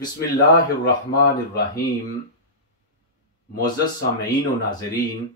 بسم اللہ الرحمن الرحیم۔ معزز سامعین و ناظرین،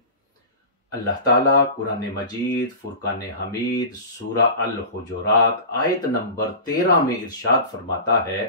اللہ تعالیٰ قرآن مجید فرقان حمید سورہ الحجرات آیت نمبر 13 میں ارشاد فرماتا ہے،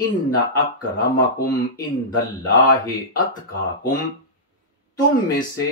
ان اکرمکم عند اللہ اتقاکم، تم میں سے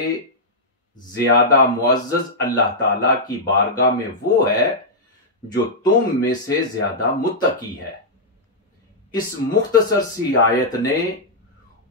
زیادہ معزز اللہ تعالیٰ کی بارگاہ میں وہ ہے جو تم میں سے زیادہ متقی ہے۔ اس مختصر سی آیت نے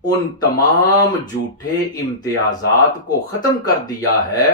ان تمام جھوٹے امتیازات کو ختم کر دیا ہے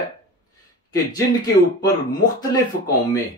کہ جن کے اوپر مختلف قومیں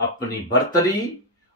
اپنی برتری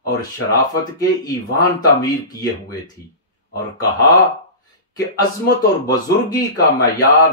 اور شرافت کے ایوان تعمیر کیے ہوئے تھی، اور کہا کہ عظمت اور بزرگی کا معیار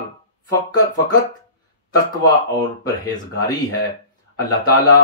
فقط تقوی اور پرہیزگاری ہے۔ اللہ تعالی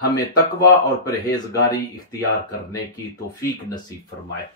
ہمیں تقوی اور پرہیزگاری اختیار کرنے کی توفیق نصیب فرمائے۔